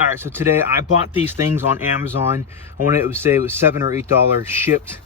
All right, so today I bought these things on Amazon. I want to say it was $7 or $8 shipped.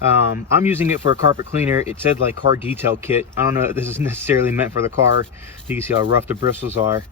I'm using it for a carpet cleaner. It said like car detail kit. I don't know if this is necessarily meant for the car. You can see how rough the bristles are.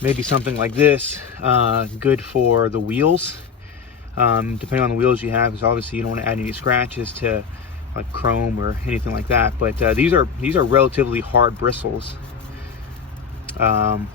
Maybe something like this, good for the wheels. Depending on the wheels you have, because obviously you don't want to add any scratches to like chrome or anything like that. But these are relatively hard bristles. So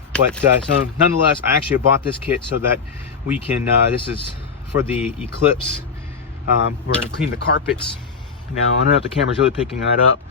nonetheless, I actually bought this kit so that we can, this is for the Eclipse. We're gonna clean the carpets. Now, I don't know if the camera's really picking that up,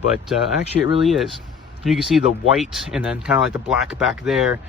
but actually it really is. You can see the white and then kind of like the black back there.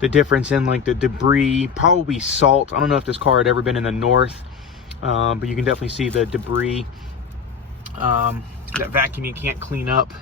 The difference in like the debris, probably salt. I don't know if this car had ever been in the north, but you can definitely see the debris. That vacuuming can't clean up.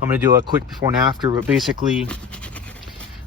I'm gonna do a quick before and after, but basically,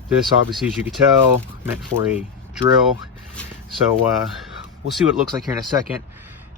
this obviously, as you can tell, meant for a drill. So we'll see what it looks like here in a second.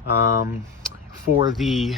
For the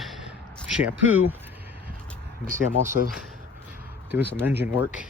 shampoo, you can see I'm also doing some engine work.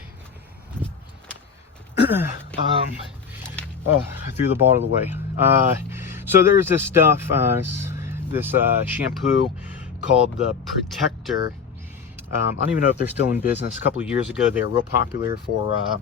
Oh, I threw the bottle away. So there's this stuff, this shampoo called the Protector. I don't even know if they're still in business. A couple of years ago, they were real popular for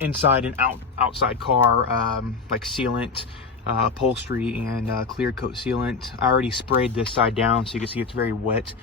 inside and outside car, like sealant, upholstery, and clear coat sealant. I already sprayed this side down, so you can see it's very wet.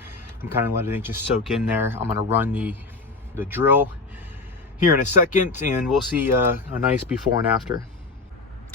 I'm kind of letting it just soak in there. I'm gonna run the drill here in a second, and we'll see a nice before and after.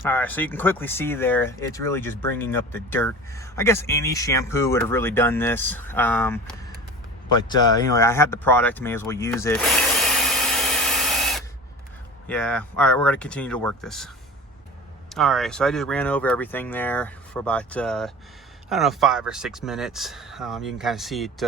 All right, so you can quickly see there, it's really just bringing up the dirt. I guess any shampoo would have really done this. But you know, I had the product, may as well use it. Yeah, all right, we're gonna continue to work this. All right, so I just ran over everything there for about, I don't know, 5 or 6 minutes. You can kind of see it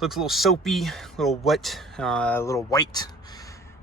looks a little soapy, a little wet, a little white.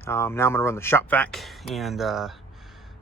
Now I'm gonna run the shop vac and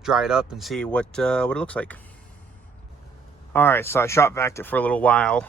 dry it up and see what it looks like. All right, so I shop vac'd it for a little while.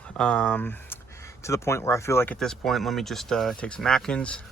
To the point where I feel like at this point, let me just take some napkins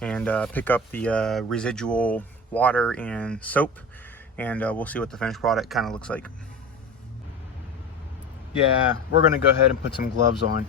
and pick up the residual water and soap, and we'll see what the finished product kind of looks like. Yeah, we're gonna go ahead and put some gloves on.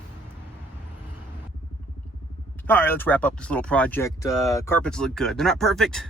All right, let's wrap up this little project. Carpets look good. They're not perfect,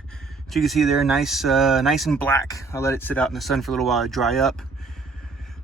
but you can see they're nice, nice and black. I let it sit out in the sun for a little while to dry up.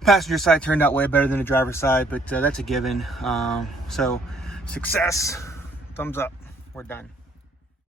Passenger side turned out way better than the driver's side, but that's a given. So success, thumbs up, we're done.